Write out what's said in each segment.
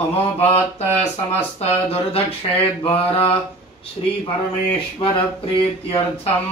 अमोपात्त समस्त दुर्दक्षे द्वारा श्री परमेश्वर प्रीत्यर्थम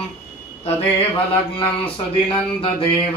तदेव लग्नं सुदिनं तदेव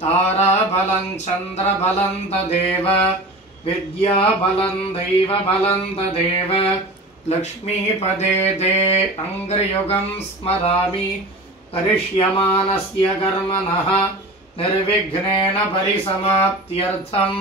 ताराबलं चन्द्रबलं तदेव विद्याबलं दैवबलं तदेव लक्ष्मीपदे ते अङ्घ्रियुगं स्मरामि करिष्यमानस्य कर्मणः निर्विघ्नेन परिसमाप्त्यर्थम्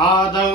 आदौ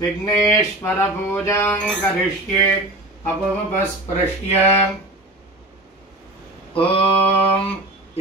विघ्नेश्वर पूजां करिष्ये अपवस्पृश्य ॐ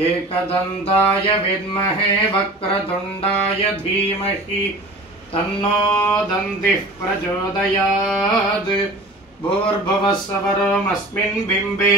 एकदन्ताय विद्महे वक्रतुण्डाय धीमहि तन्नो दन्तिः प्रचोदयात् भूर्भुवः स्वरोमस्मिन् बिम्बे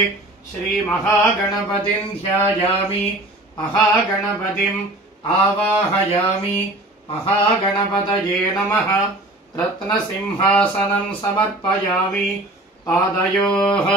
श्रीमहागणपतिं ध्यायामि महागणपतिम् आवाहयामि महागणपतये नमः रत्नसिंहासनं समर्पयामि पादयोः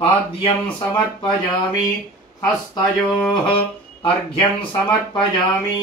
पाद्यं समर्पयामि हस्तयोः अर्घ्यं समर्पयामि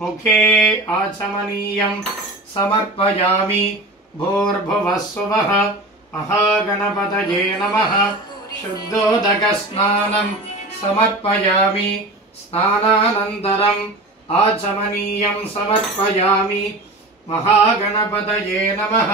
मुखे आचमनीयं समर्पयामि भूर्भुवः स्वः महागणपतये नमः शुद्धोदकस्नानं समर्पयामि स्नानानन्तरम् आचमनीयं समर्पयामि महागणपतये नमः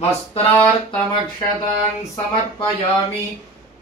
वस्त्रार्थमक्षतान् समर्पयामि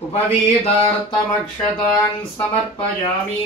उपवीतार्थमक्षतान् समर्पयामि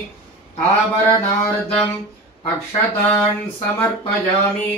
आभरणार्थम् अक्षतान् समर्पयामि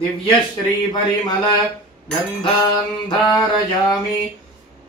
दिव्यश्रीपरिमल गन्धान् धारयामि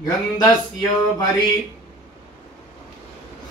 गन्धस्योपरि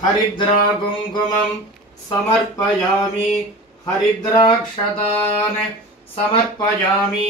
हरिद्राकुङ्कुमं समर्पयामि हरिद्राक्षतान् समर्पयामि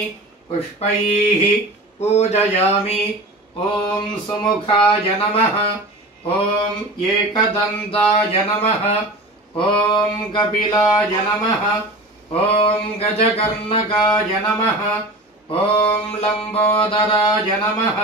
पुष्पैः पूजयामि ॐ सुमुखाय नमः ॐ एकदन्ताय नमः ॐ कपिलाय नमः ॐ गजकर्णकाय नमः ॐ लम्बोदराय नमः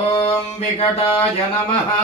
ॐ विकटाय नमः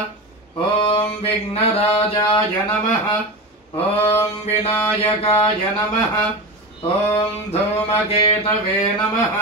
ॐ विघ्नराजाय नमः ॐ विनायकाय नमः ॐ धूमकेतवे नमः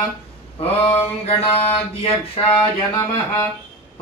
ॐ गणाध्यक्षाय नमः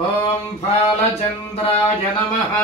ॐ फालचन्द्राय नमः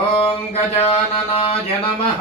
ॐ गजाननाय नमः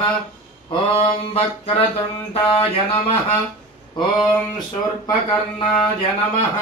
ॐ वक्रतुण्डाय नमः ॐ शूर्पकर्णाय नमः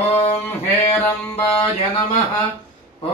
ॐ हेरम्बाय नमः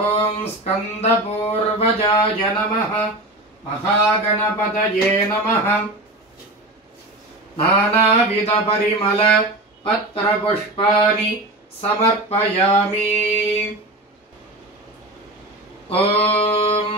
ॐ स्कन्दपूर्वजाय नमः महागणपतये नमः नानाविधपरिमल पत्रपुष्पाणि समर्पयामि ॐ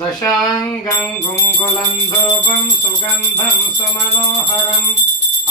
दशाङ्गं कुङ्कुलं धूपं सुगन्धं सुमनोहरम्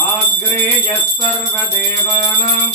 आग्रेयः सर्वदेवानां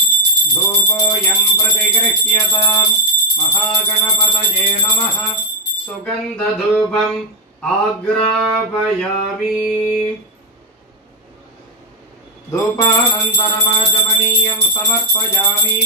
धूपोऽयं प्रतिगृह्यताम् महागणपतये नमः सुगन्धधूपम् आग्रापयामि धूपानन्तरमाचमनीयं समर्पयामि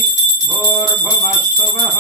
भूर्भुवः स्वः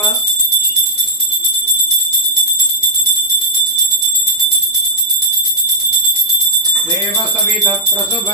देवसविधप्रसुभ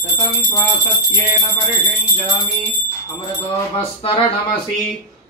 शतं त्वा सत्येन परिषिञ्जामि अमृतोपस्तरणमसि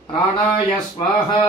प्राणाय स्वाहा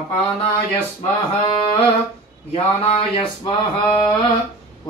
अपानाय स्वाहा ज्ञानाय स्वाहा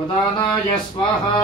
उदानाय स्वाहा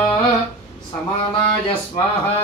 समानाय स्वाहा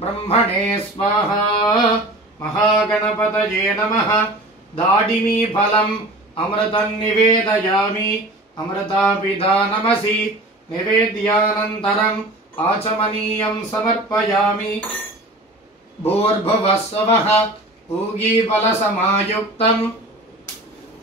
ब्रह्मणे स्वाहा महागणपतये नमः दाडिमीफलम् अमृतं निवेदयामि अमृतापिधानमसि निवेद्यानन्तरम् आचमनीयं समर्पयामि भूर्भुवः स्वः पूगीफलसमायुक्तम्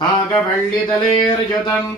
नागवल्लिदलेर्युतम्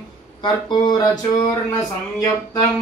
कर्पूरचूर्णसंयुक्तम्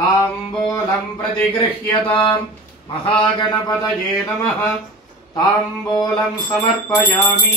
ताम्बूलं प्रतिगृह्यताम् महागणपतये नमः ताम्बूलं समर्पयामि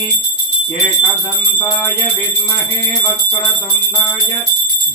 एकदन्ताय विद्महे वक्रतुण्डाय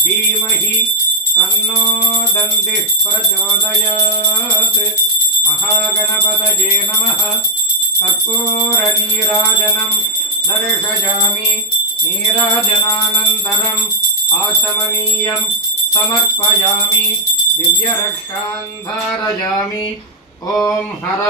धीमहि तन्नो दन्तिः प्रचोदयात् महागणपतये नमः कर्पूरनीराजनं दर्शयामि नीराजनानन्तरम् आचमनीयं समर्पयामि दिव्यरक्षान् धारयामि ॐ हर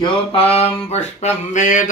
योपाम् पुष्पम् वेद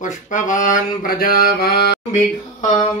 पुष्पवान् प्रजावाम्बिकाम्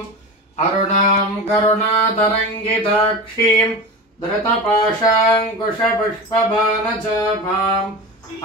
अरुणाम् करुणातरङ्गिताक्षीम् धृतपाशाङ्कुशपुष्पबाणचापाम्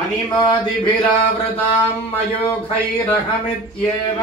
अनिमादिभिरावृताम् मयूखैरहमित्येव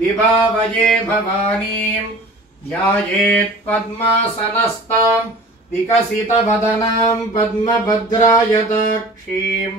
विभावये भवानीम् ध्यायेत् पद्मासनस्ताम् विकसितवदनाम् पद्मभद्रायताक्षीम्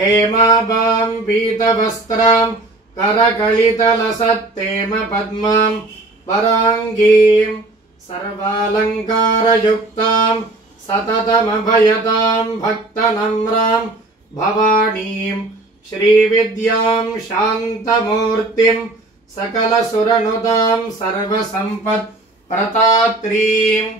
हेमाभाम् पीतवस्त्राम् करकलितलसत्तेम पद्माम् वराङ्गीम् सर्वालङ्कारयुक्ताम् सततमभयताम् भक्तनम्राम् भवानीम् श्रीविद्याम् शान्तमूर्तिम् सकलसुरनुताम् सर्वसम्पत्प्रदात्रीम्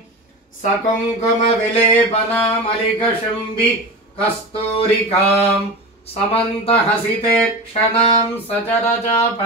सकुङ्कुमविलेपनामलिकशुम्भि कस्तूरिकाम् समन्तहसिते क्षणाम् सचरचाप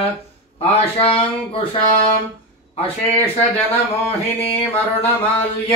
पाशाङ्कुशाम् अशेषजनमोहिनीमरुणमाल्य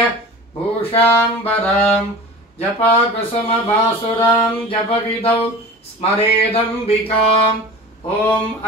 भूषाम्बराम् जपाकुसुमभासुराम् जपविदौ स्मरेदम्बिकाम् ॐ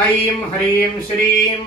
ऐं ह्रीं श्रीं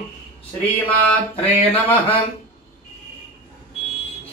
श्रीमात्रे नमः।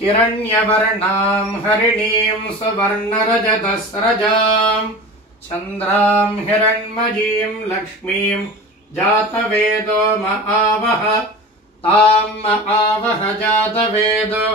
हिरण्यवर्णाम् हरिणीम् सुवर्णरजतस्रजाम् चन्द्राम् हिरण्मयीम् लक्ष्मीम् जातवेदो आवह ताम् आवह जातवेदो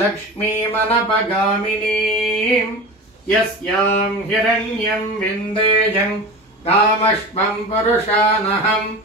लक्ष्मीमनपगामिनीम् यस्याम् हिरण्यम् विन्देयम् कामश्वम् पुरुषानहम्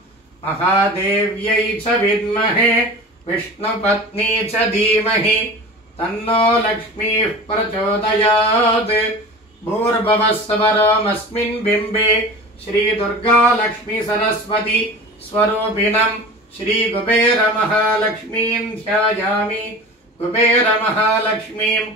महादेव्यै च विद्महे विष्णुपत्नी च धीमहि तन्नो लक्ष्मीः प्रचोदयात्। भूर्भुवः स्वरोमस्मिन् बिम्बे श्रीदुर्गा लक्ष्मी सरस्वती स्वरूपिणम् श्रीकुबेरमहालक्ष्मीम् ध्यायामि कुबेरमहालक्ष्मीम्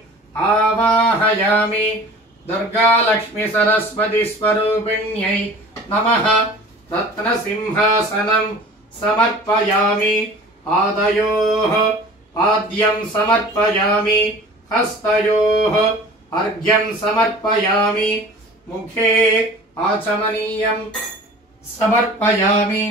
आवाहयामि। दुर्गा लक्ष्मी सरस्वती स्वरूपिण्यै नमः। रत्नसिंहासनम् समर्पयामि पादयोः पाद्यम् समर्पयामि हस्तयोः अर्घ्यम् समर्पयामि मुखे आचमनीयम् समर्पयामि।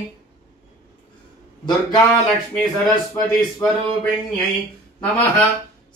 दुर्गा लक्ष्मी सरस्वती स्वरूपिण्यै नमः।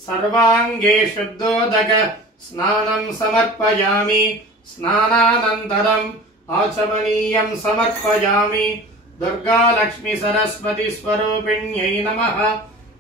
सर्वाङ्गे शुद्धोदक स्नानम् समर्पयामि स्नानानन्तरम् आचमनीयम् समर्पयामि। दुर्गा लक्ष्मी सरस्वती स्वरूपिण्यै नमः।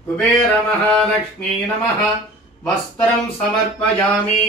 कुबेरमहालक्ष्मी नमः। वस्त्रम् समर्पयामि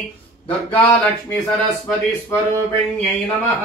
दुर्गा लक्ष्मी सरस्वती स्वरूपिण्यै नमः।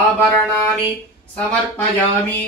आभरणानि समर्पयामि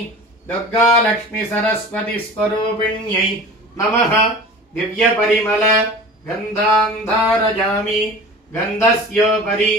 दुर्गा लक्ष्मी सरस्वती स्वरूपिण्यै नमः। दिव्यपरिमल गन्धान् धारयामि गन्धस्योपरि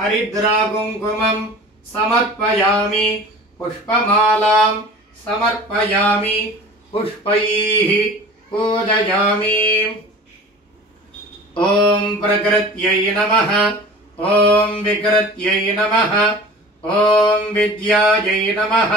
हरिद्राकुङ्कुमम् समर्पयामि। पुष्पमालाम् समर्पयामि पुष्पैः पूजयामि। ॐ प्रकृत्यै नमः। ॐ विकृत्यै नमः। ॐ विद्यायै नमः।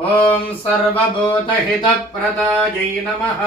ॐ सर्वभूतहितप्रदायै नमः।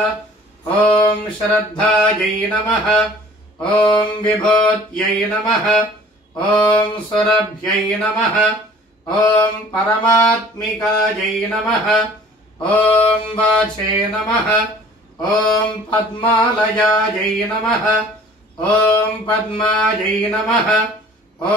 ॐ श्रद्धायै नमः। ॐ विभूत्यै नमः। ॐ सुरभ्यै नमः। ॐ परमात्मिकायै नमः। ॐ वाचे नमः। ॐ पद्मालयायै नमः। ॐ पद्मायै नमः। ॐ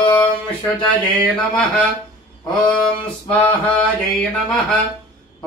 शुचये नमः। ॐ स्वाहायै नमः। ॐ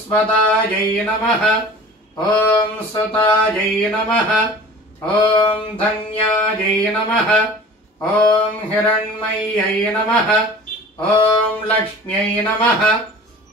स्वदायै नमः। ॐ सुतायै नमः। ॐ धन्यायै नमः। ॐ हिरण्मय्यै नमः। ॐ लक्ष्म्यै नमः।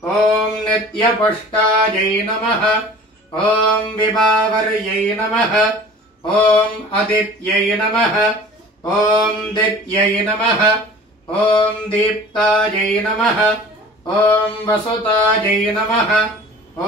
ॐ नित्यपुष्टायै नमः। ॐ विभावर्यै नमः। ॐ अदित्यै नमः। ॐ दित्यै नमः। ॐ दीप्तायै नमः। ॐ वसुतायै नमः। ॐ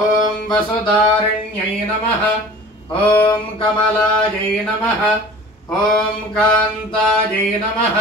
वसुधारण्यै नमः। ॐ कमलायै नमः। ॐ कान्तायै नमः।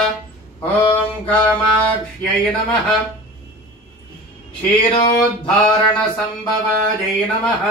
ॐ कामाक्ष्यै नमः। क्षीरोद्धारणसम्भवायै नमः।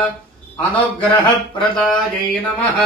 अनुग्रहप्रदायै नमः।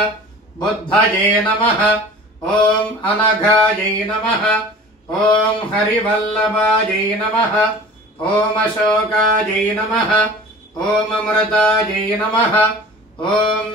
बुद्धये नमः। ॐ अनघायै नमः। ॐ हरिवल्लभायै नमः ॐ अशोकायै नमः ॐ अमृतायै नमः ॐ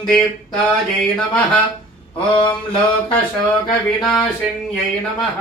दीप्तायै नमः ॐ लोकशोकविनाशिन्यै नमः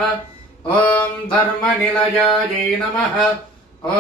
ॐ धर्मनिलयायै नमः ॐ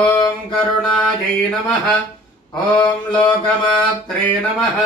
करुणायै नमः ॐ लोकमात्रे नमः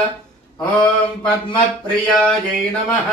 ॐ पद्मप्रियायै नमः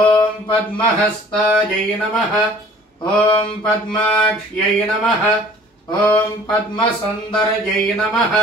ॐ पद्महस्तायै नमः ॐ पद्माक्ष्यै नमः ॐ पद्मसुन्दर्यै नमः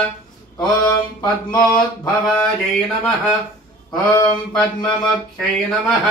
ॐ पद्मोद्भवायै नमः ॐ पद्ममुख्यै नमः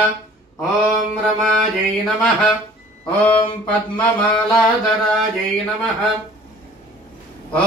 ॐ रमायै नमः ॐ पद्ममालाधरायै नमः ॐ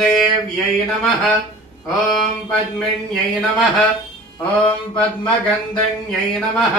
देव्यै नमः ॐ पद्मिन्यै नमः ॐ पद्मगन्धन्यै नमः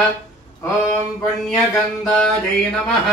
ॐ पुण्यगन्धायै नमः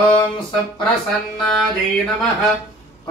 ॐ सुप्रसन्नायै नमः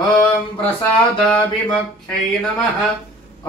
ॐ प्रसादाभिमुख्यै नमः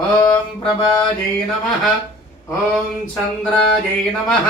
ॐ प्रभायै नमः ॐ चन्द्रायै नमः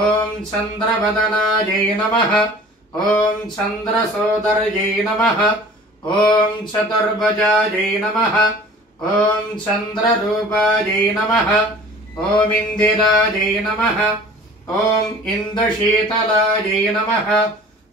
ॐ चन्द्रवदनायै नमः ॐ चन्द्रसोदर्यै नमः ॐ चतुर्भुजायै नमः ॐ चन्द्ररूपायै नमः ॐ इन्दिरायै नमः ॐ इन्दुशीतलायै नमः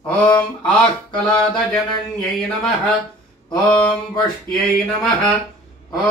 ॐ आह्लादजनन्यै नमः ॐ पुष्ट्यै नमः ॐ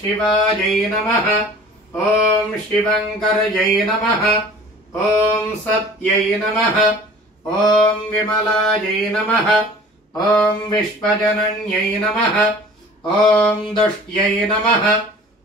शिवायै नमः ॐ शिवङ्कर्यै नमः ॐ सत्यै नमः ॐ विमलायै नमः ॐ विश्वजनन्यै नमः ॐ दुष्ट्यै नमः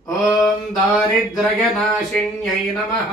ॐ दारिद्र्यनाशिन्यै नमः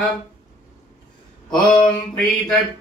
ॐ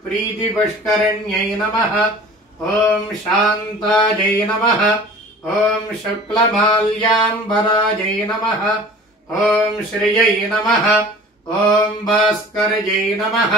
प्रीतिपुष्करण्यै नमः ॐ शान्तायै नमः ॐ शुक्लमाल्याम्बरायै नमः ॐ श्रियै नमः ॐ भास्कर्यै नमः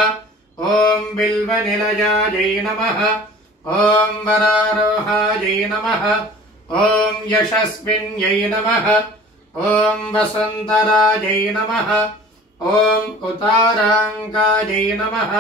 ॐ बिल्वनिलयायै नमः ॐ वरारोहायै नमः ॐ यशस्विन्यै नमः ॐ वसुन्धरायै नमः ॐ उताराङ्कायै नमः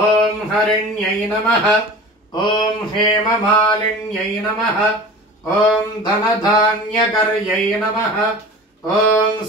ॐ हरिण्यै नमः ॐ हेममालिन्यै नमः ॐ धनधान्यकर्यै नमः ॐ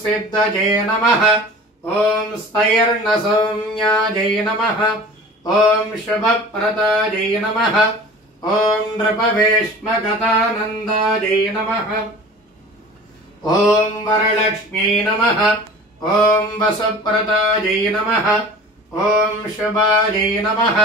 सिद्धये नमः ॐ स्थैर्नसौम्यायै नमः ॐ शुभप्रदायै नमः ॐ नृपवेश्मगतानन्दायै नमः ॐ वरलक्ष्म्यै नमः ॐ वसुप्रदायै नमः ॐ शुभायै नमः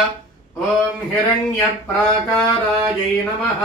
ॐ हिरण्यप्राकारायै नमः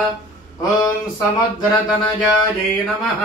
ॐ समुद्रतनजायै नमः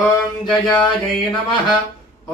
ॐ जयायै नमः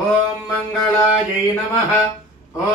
ॐ मङ्गलायै नमः ॐ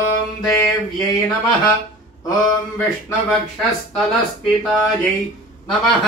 देव्यै नमः ॐ विष्णुवक्षस्थलस्थितायै नमः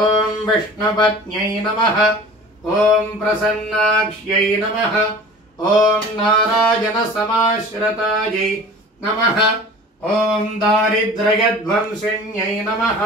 ॐ विष्णुपत्न्यै नमः ॐ प्रसन्नाक्ष्यै नमः ॐ नारायणसमाश्रितायै नमः ॐ दारिद्र्यध्वंसिन्यै नमः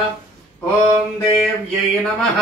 ॐ देव्यै नमः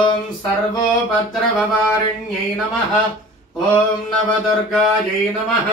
ॐ सर्वोपद्रववारिण्यै नमः ॐ नवदुर्गायै नमः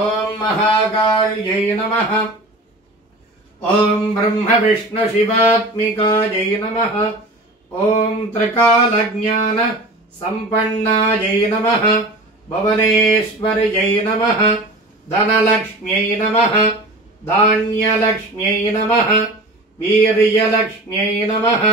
ॐ महाकाल्यै नमः ॐ ब्रह्मविष्णुशिवात्मिकायै नमः ॐ त्रिकालज्ञानसम्पन्नायै नमः भुवनेश्वर्यै नमः धनलक्ष्म्यै नमः धान्यलक्ष्म्यै नमः वीर्यलक्ष्म्यै नमः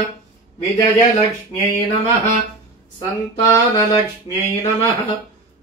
विजयलक्ष्म्यै नमः सन्तानलक्ष्म्यै नमः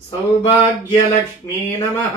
सौभाग्यलक्ष्म्यै नमः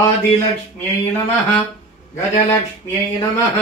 आदिलक्ष्म्यै नमः गजलक्ष्म्यै नमः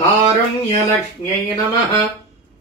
कारुण्यलक्ष्म्यै नमः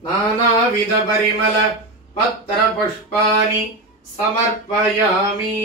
नानाविधपरिमलपत्रपुष्पाणि समर्पयामि।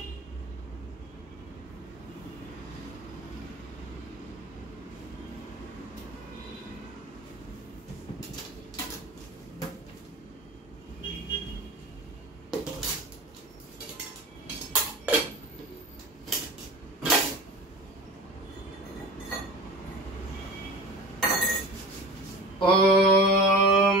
ॐ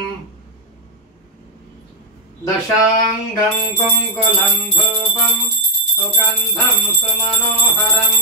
दशाङ्गं कुङ्कुलं धूप धूपम् सुगन्धम् सुमनोहरम्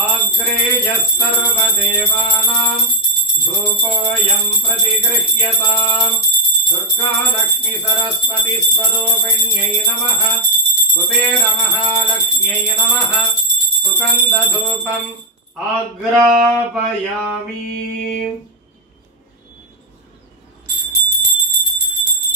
आग्रेयः सर्वदेवानाम् धूपोऽयम् प्रतिगृह्यताम् दुर्गालक्ष्मी सरस्वती स्वरूपिण्यै नमः कुबेरमहालक्ष्म्यै नमः सुगन्धधूपम् आग्रापयामि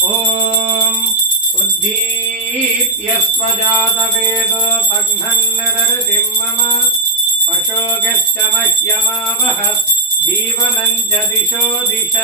ॐ उद्दीप्य स्वजातवेदो भग्नन्नरतिम् मम अशोकश्च मह्यमावह जीवनम् च दिशो दिश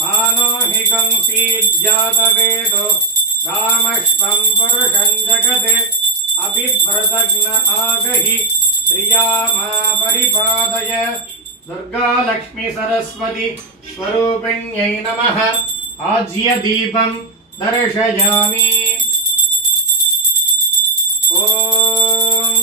मानो हि गंसीज्जातवेदो रामश्वम् पुरुषम् जगत् अभिभ्रदग्न आगहि श्रिया मा परिपादय दुर्गालक्ष्मी सरस्वती स्वरूपिण्यै नमः आज्यदीपम् दर्शयामि ॐ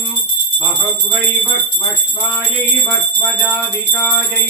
बहुग्वै बह्वश्वायै बह्वजादिकायै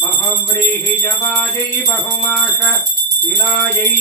बहुव्रीहिजवायै बहुमाश शिलायै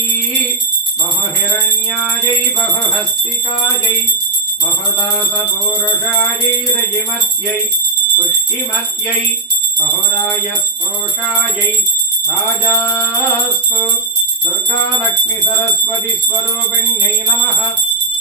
बहुहिरण्यायै बहुहस्तिकायै बहुदासपूरुषायै रजिमत्यै पुष्टिमत्यै बहुरायस्पोषायै राजास्तु दुर्गालक्ष्मी सरस्वती स्वरूपिण्यै नमः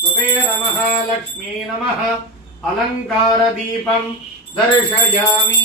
कुबेरमहालक्ष्म्यै नमः अलङ्कारदीपम् दर्शयामि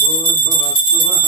भूर्भुवस्सुवः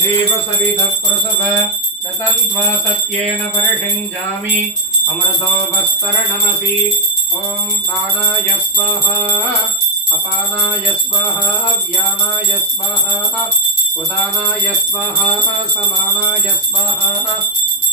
देवसविधः प्रसव ततन्त्वा सत्येन परिषिञ्जामि अमृतोपस्तरणमसि ॐ प्राणाय स्वाहा अपानाय स्वाहा व्यानाय स्वाहा उदानाय स्वाहा समानाय स्वाहा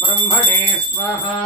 ब्रह्मणे स्वाहा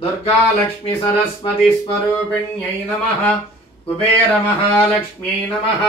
दुर्गालक्ष्मी सरस्वती स्वरूपिण्यै नमः कुबेरमहालक्ष्म्यै नमः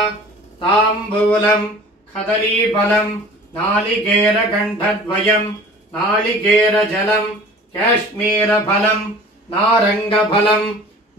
ताम्बूलम् कदलीफलम् नालिकेरगण्डद्वयम् नालिकेरजलम् काश्मीरफलम् नारङ्गफलम्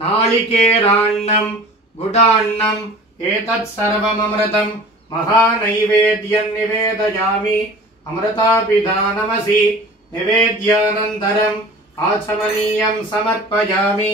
नालिकेरान्नम् गुडान्नम् एतत् सर्वममृतम् महानैवेद्यम् निवेदयामि अमृतापिधानमसि निवेद्यानन्तरम् आचमनीयम् समर्पयामि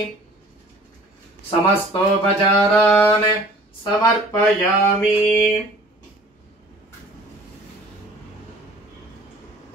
समस्तोपचारान् समर्पयामि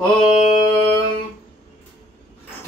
ॐ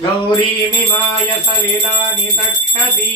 गौरीमिमाय सलिलानि तक्षति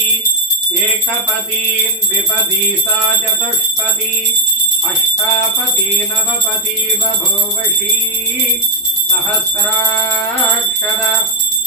एकपतीन् द्विपदी सा चतुष्पदी अष्टापदी नवपदी बभूवशी सहस्राक्षर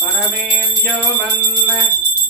परमें व्योमन्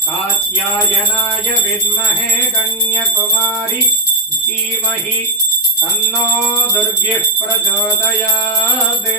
कात्यायनाय विद्महे कन्याकुमारी धीमहि तन्नो दुर्गिः प्रचोदयात्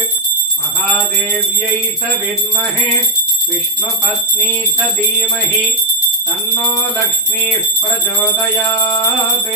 महादेव्यै च विद्महे विष्णुपत्नी च धीमहि तन्नो लक्ष्मीः प्रचोदयात्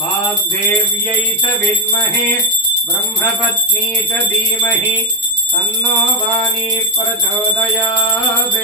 वाग्देव्यै च विद्महे ब्रह्मपत्नी च धीमहि तन्नो वाणी प्रचोदयात्